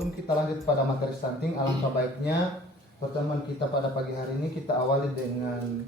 sebelum kita lanjut pada materi stunting, alangkah baiknya pertemuan kita pada pagi hari ini kita awali dengan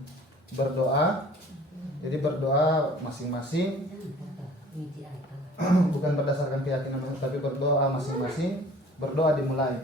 berdoa. Jadi berdoa masing-masing, bukan berdasarkan keyakinan, tapi berdoa masing-masing. Berdoa dimulai.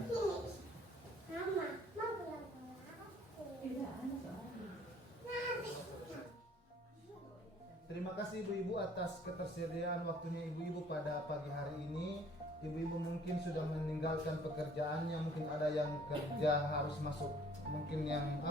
Terima kasih ibu-ibu atas ketersediaan waktunya ibu-ibu pada pagi hari ini. Ibu-ibu mungkin sudah meninggalkan pekerjaannya, mungkin ada yang kerja harus masuk, mungkin yang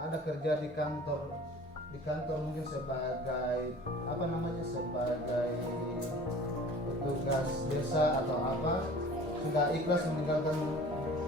ada kerja di kantor mungkin sebagai sebagai petugas desa atau sudah ikhlas meninggalkan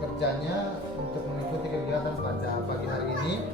kerjanya untuk mengikuti kegiatan pada pagi hari ini.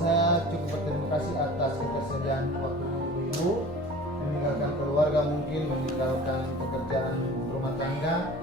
Saya cukup berterima kasih atas ketersediaan waktu ibu-ibu, meninggalkan keluarga, mungkin meninggalkan pekerjaan rumah tangga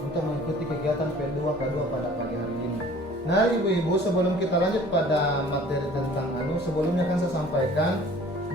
untuk mengikuti kegiatan P2 pada pagi hari ini. Nah ibu-ibu, sebelum kita lanjut pada materi tentang sebelumnya kan saya sampaikan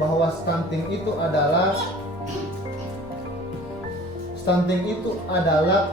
bahwa stunting itu adalah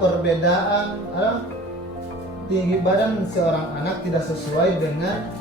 perbedaan tinggi badan seorang anak tidak sesuai dengan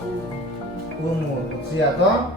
umur usia, atau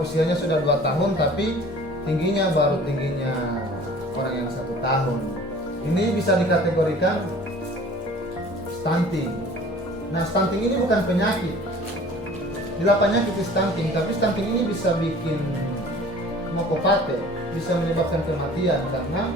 usianya sudah 2 tahun tapi tingginya baru tingginya orang yang 1 tahun. Ini bisa dikategorikan stunting. Nah, stunting ini bukan penyakit. Tidak penyakit stunting, tapi stunting ini bisa bikin mokopate, bisa menyebabkan kematian. Karena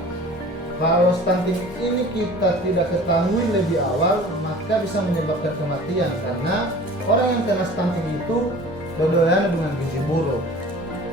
kalau stunting ini kita tidak ketahui lebih awal, maka bisa menyebabkan kematian. Karena orang yang kena stunting itu dodoyan dengan gizi buruk,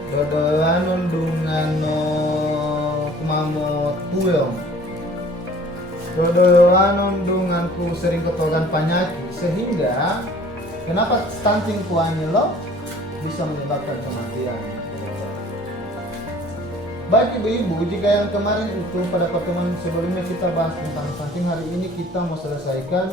dodoyan dengan kumamot kuyong, dodoyan dengan sering ketogan penyakit, sehingga kenapa stunting kuanyelo bisa menyebabkan kematian. Bagi ibu-ibu, jika yang kemarin itu pada pertemuan sebelumnya kita bahas tentang stunting, hari ini kita mau selesaikan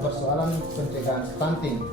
persoalan pencegahan stunting.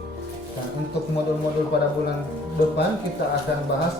Dan untuk modul-modul pada bulan depan kita akan bahas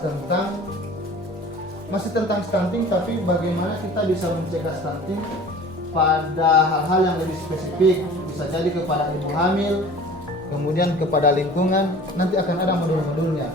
masih tentang stunting, tapi bagaimana kita bisa mencegah stunting pada hal-hal yang lebih spesifik. Bisa jadi kepada ibu hamil, kemudian kepada lingkungan, nanti akan ada modul-modulnya.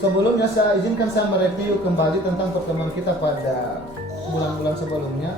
Sebelumnya saya izinkan saya mereview kembali tentang pertemuan kita pada bulan-bulan sebelumnya.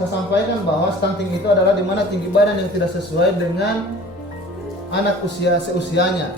Saya sampaikan bahwa stunting itu adalah di mana tinggi badan yang tidak sesuai dengan anak seusianya.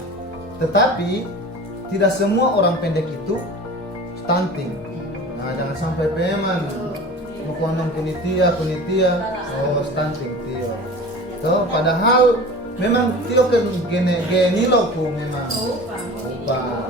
Tetapi tidak semua orang pendek itu stunting. Nah, jangan sampai peman mukondong kunitia stunting tio. So, padahal memang tio genilo ku memang upa.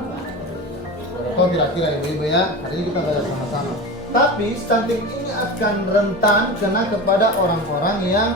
Kau kira-kira ibu-ibu ya, hari ini kita belajar sama-sama. Tapi stunting ini akan rentan kena kepada orang-orang yang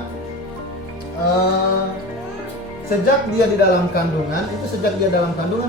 sejak dia dalam kandungan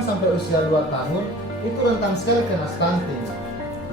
sampai usia 2 tahun itu rentan sekali kena stunting.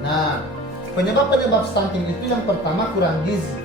Nah, penyebab stunting itu yang pertama kurang gizi.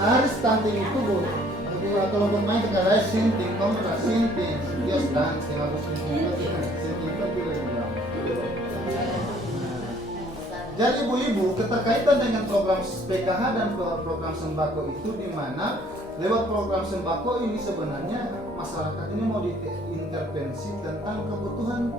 Nah, stunting itu kalau pemain sekali sinting, dia stunting harus sinting itu tidak. Jadi ibu-ibu, keterkaitan dengan program PKH dan program sembako itu, di mana lewat program sembako ini sebenarnya masyarakat ini mau diintervensi tentang kebutuhan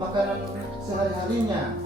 makanan sehari-harinya.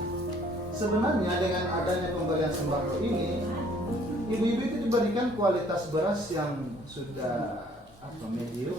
Sebenarnya dengan adanya pemberian sembako ini, ibu-ibu itu diberikan kualitas beras yang sudah medium,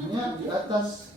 hanya di atas.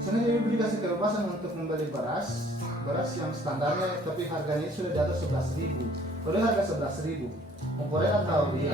Sebenarnya ibu dikasih kebebasan untuk membeli beras yang standarnya, tapi harganya sudah di atas 11.000. Boleh harga 11.000. Komporen atau dia?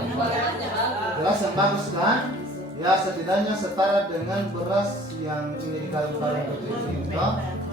Beras yang bagus kan? Ya setidaknya setara dengan beras yang ini di kaleng-kaleng kecil ini.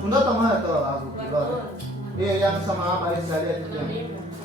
Untuk tambah atau aku kilo? Iya, yang sama apa yang saya lihat itu yang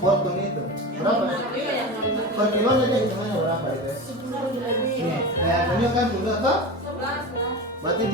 potong itu berapa? Per kilonya dia hitungannya berapa itu? Nih, kayaknya kan sudah tak? Berarti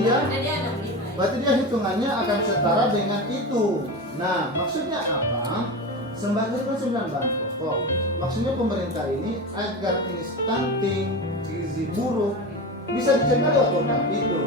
dia hitungannya akan setara dengan itu. Nah, maksudnya apa? Sembako itu kan 9 bahan pokok. Maksudnya pemerintah ini agar ini stunting, gizi gizi buruk, bisa dicegah lewat program itu.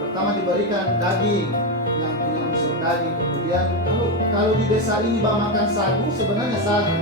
Pertama diberikan daging yang punya unsur daging. Kemudian kalau di desa ini makan sagu sebenarnya sagu.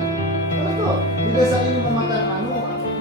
Karena tuh di desa ini memakan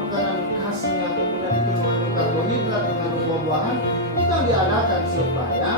makanan khasnya, kemudian itu mengandung karbohidrat, mengandung buah-buahan, itu yang diadakan supaya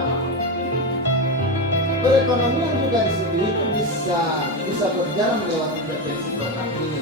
perekonomian juga di sini itu bisa berjalan lewat intervensi program ini.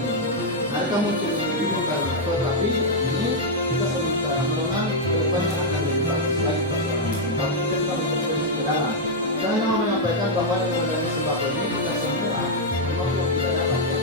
Mereka mungkin bingung karena apa, tapi ini kita sementara mengenal kedepannya akan lebih bagus lagi persoalan. Kalau kita juga mengintervensi ke dalam, saya hanya mau menyampaikan bahwa dengan adanya sembako ini kita semua memang belum kita dapat ya.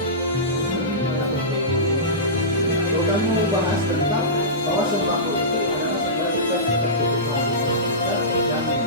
Kalau kami mau bahas tentang bahwa sembako itu adalah sebuah kita tercukupan, kita terjamin.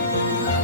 Nah,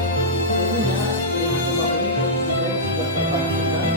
tentunya dengan sembako ini kita sudah terbantukan.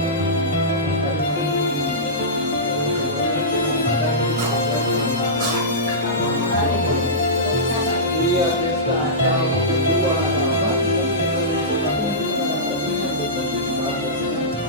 Iya, pesta atau kedua apa?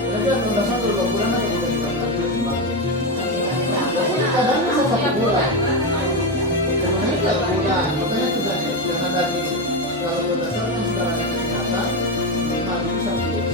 Mereka berdasar berapa bulan atau tidak kita ambil sembako? Kadang bisa 1 bulan. Sebenarnya 3 bulan. Makanya sudah jangan lagi kalau berdasarkan secara kesehatan minimal itu sampai 1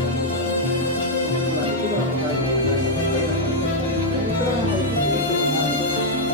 bulan itu berapa kali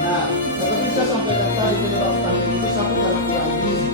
Nah, seperti saya sampaikan tadi, penyebab stunting itu satu karena kurang gizi.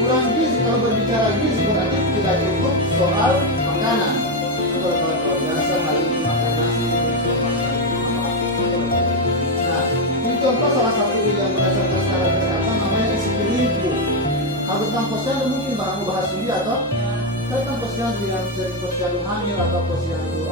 Kurang gizi, kalau berbicara gizi berarti tidak cukup soal makanan. Kalau biasa kali ini makan nasi, nah, ini contoh salah satu yang berdasarkan secara kesehatan namanya isi piringku. Kalau tentang posyandu mungkin mau bahas dulu atau tentang posyandu yang sering posyandu hamil atau posyandu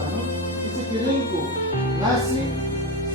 isi piringku, nasi,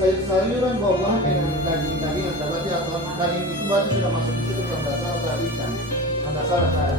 sayur-sayuran, buah-buahan dengan daging-daging yang terbaca atau daging itu berarti sudah masuk di situ berdasar ikan, berdasar saya.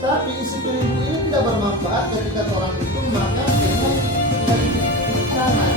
Tapi isi piringku ini tidak bermanfaat ketika orang itu makan dengan daging kanan.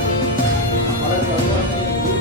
Apalagi kalau orang ini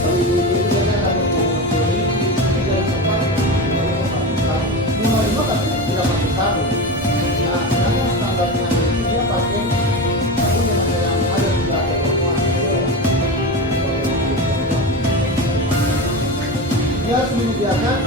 kalau ibu itu dia akan mengumpulkan tidak sempat menerima tapi tidak pakai sabun. Nah, sekarang standarnya itu dia pakai sabun yang ada di belakang. Dia harus menyediakan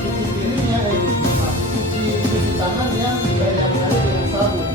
cuci piringnya, cuci tangan yang ada dengan sabun.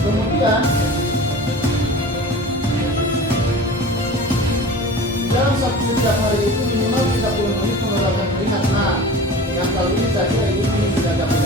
Kemudian dalam setiap hari itu minimal 30 menit mengeluarkan keringat. Nah, yang kali ini saya kira ini sudah dapat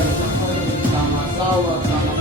sama sawah, sama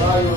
bayu,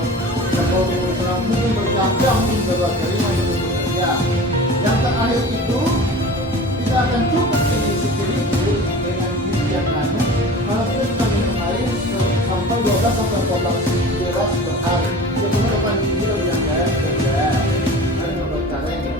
dan kalau senang mungkin berjam-jam berbuat keringat untuk bekerja. Yang terakhir itu tidak akan cukup isi piring itu dengan gizi yang anu kalau kita bisa minum air sampai 12 sampai 14 gelas per hari. Sebelumnya depan kita bilang gaya kerja ada beberapa cara yang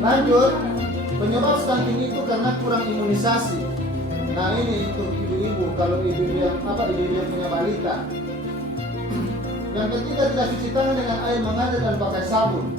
lanjut. Penyebab stunting itu karena kurang imunisasi. Nah ini untuk ibu-ibu, kalau ibu yang punya balita. Yang ketiga, tidak cuci tangan dengan air mengalir dan pakai sabun.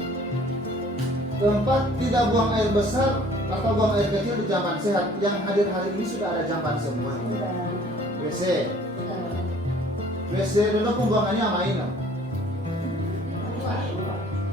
Keempat, tidak buang air besar atau buang air kecil di jamban sehat. Yang hadir hari ini sudah ada jamban semua. WC dulu pembuangannya sama ini.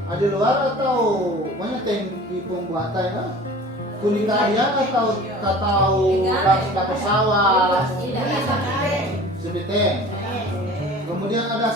Ada luar atau banyak tangki pembuatan ya? Kuning kalian atau dapur sawah, sebeteng. Kemudian ada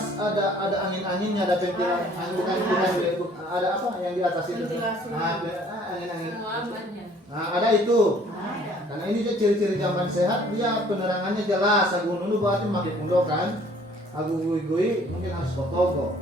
angin-anginnya, ada ventilasi, bukan ada apa yang di atas itu? Angin-angin. Nah, ada itu. Karena ini ciri-ciri jamban sehat, dia penerangannya jelas. Aku dulu berarti pakai pundokan, aku gui mungkin harus fotogo.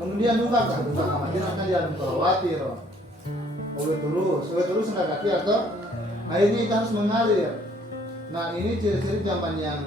Kemudian buka kamar dia akan di dalam khawatir. Oleh terus hendak kaki atau airnya itu harus mengalir. Nah ini ciri-ciri jamban yang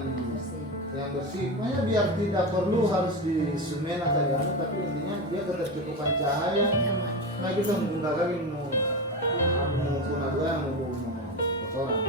bersih. Makanya biar tidak perlu harus di semen atau di anu, tapi intinya dia ketercukupan cahaya. Nah kita menggunakan lagi mau punah dua yang mau kotoran.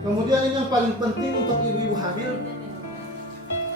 Kemudian ini yang paling penting untuk ibu-ibu hamil.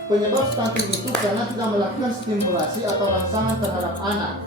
Penyebab stunting itu karena tidak melakukan stimulasi atau rangsangan terhadap anak.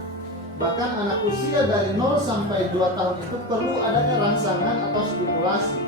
Bahkan anak usia dari 0 sampai 2 tahun itu perlu adanya rangsangan atau stimulasi.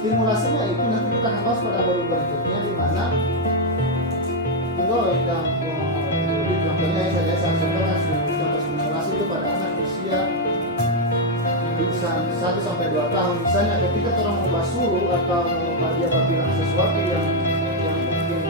Stimulasinya itu nanti kita akan bahas pada modul berikutnya, di mana contohnya yang saya contohkan contoh stimulasi itu pada anak usia 1 sampai 2 tahun. Misalnya ketika orang mau suruh atau dia bilang sesuatu yang mungkin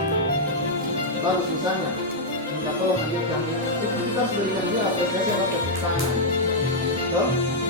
bagus, misalnya minta tolong ambilkan, itu kita harus berikan dia apresiasi atau tepuk tangan. So,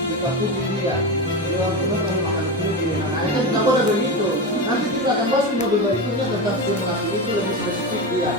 kita puji dia. Jadi orang tua kan makan puji. Nah, itu kita boleh begitu. Nanti kita akan bahas di modul berikutnya tentang stimulasi itu lebih spesifik dia.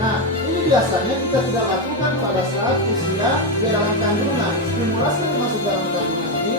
Nah, ini biasanya kita tidak lakukan pada saat usia dia dalam kandungan. Stimulasi yang masuk dalam kandungan ini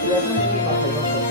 biasanya ini pakai dokter.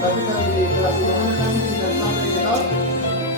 Tapi kalau di kelas ilmuwan kami tidak sampai tahu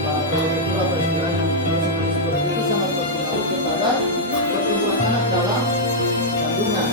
bahwa itu apa istilahnya itu sangat berpengaruh kepada pertumbuhan anak dalam kandungan.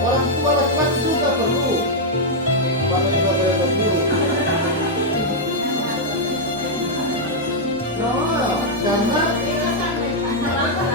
Orang tua laki-laki juga perlu pada perlu. Karena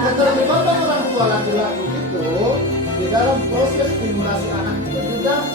keterlibatan orang tua laki-laki itu di dalam proses stimulasi anak itu juga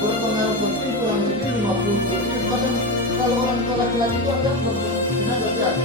berpengaruh penting kurang lebih 50%. Bahkan kalau orang tua laki-laki itu akan berpengaruh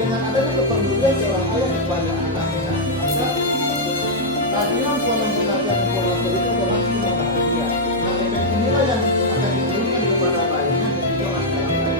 dengan adanya kepedulian seorang ayah kepada anaknya. Maka kehadiran pola pengertian pola itu adalah semua bahagia. Nah, efek inilah yang akan diberikan kepada bayinya dan juga masyarakat.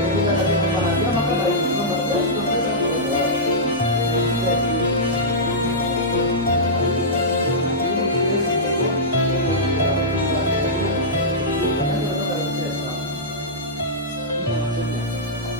Ketika tadi bahagia, maka bayi itu berproses yang berubah.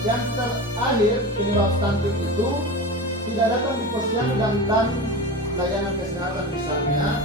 Yang terakhir, penyebab stunting itu tidak datang di posyandu dan layanan kesehatan, misalnya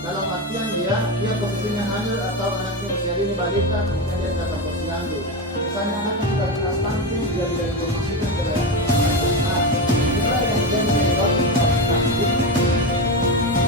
dalam artian dia posisinya hamil atau anaknya usia dini balita, kemudian dia datang posyandu. Misalnya anaknya sudah kena stunting, dia tidak diinformasikan ke layanan kesehatan. Nah, inilah yang menjadi penyebab stunting.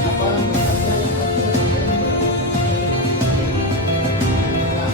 Apa yang menyebabkan yang harusnya sampai Nah,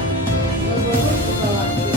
sebelum kita lanjut,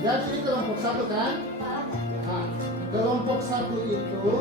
jadi ini kelompok satu kan? Nah, kelompok satu itu,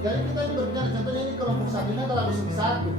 jadi kita ini berbicara, contohnya ini kelompok satu ini adalah dusun satu.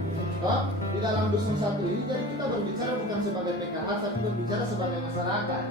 Toh, di dalam dusun satu ini, jadi kita berbicara bukan sebagai PKH, tapi berbicara sebagai masyarakat.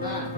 Nah,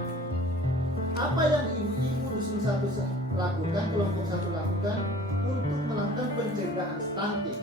apa yang ibu-ibu dusun satu lakukan, kelompok satu lakukan untuk melakukan pencegahan stunting?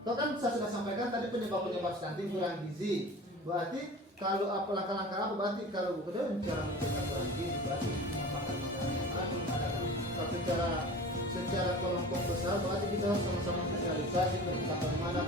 Toh kan saya sudah sampaikan tadi penyebab stunting kurang gizi. Berarti kalau apa langkah-langkah apa, berarti kalau bukan cara mencegah kurang gizi, berarti makan makanan secara kelompok besar, berarti kita harus sama-sama sosialisasi tentang bagaimana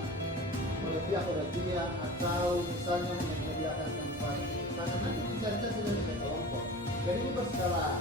melebih apabila atau misalnya menyediakan tempat, karena nanti dicari-cari dari kelompok. Jadi ini berskala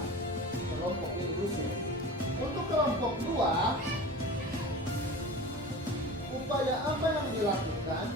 kelompok ini dusun. Untuk kelompok 2, upaya apa yang dilakukan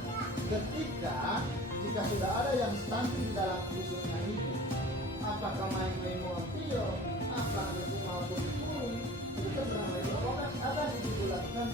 ketika jika sudah ada yang stunting dalam dusunnya ini? Apakah main-main mobil, apakah rumah pun, itu terserah mereka. Pokoknya ada yang dilakukan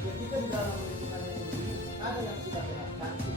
ketika di dalam lingkungannya sendiri ada yang sudah kena stunting.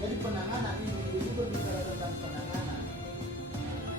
Jadi penanganan ini berbicara tentang penanganan.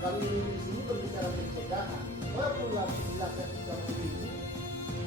Kalau ini di sini berbicara pencegahan, perlu dilakukan sama ibu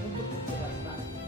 untuk mencegah stunting.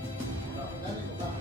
Dan itu Pak,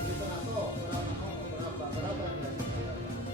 kita nato berapa yang dilakukan.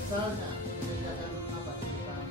Misalnya menyediakan apa di depan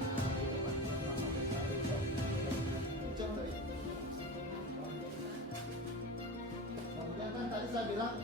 saya bilang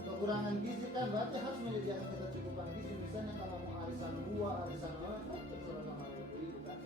kekurangan gizi kan berarti harus menyediakan ketercukupan gizi. Misalnya kalau mau arisan buah, arisan apa, kan terserah sama ibu kan.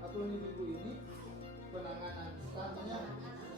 Atau ibu ini penanganan stuntingnya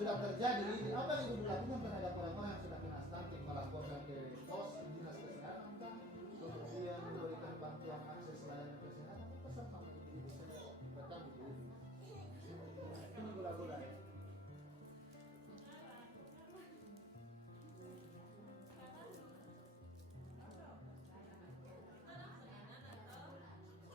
sudah terjadi. Apa yang ibu lakukan terhadap orang-orang yang sudah kena stunting, melaporkan ke pos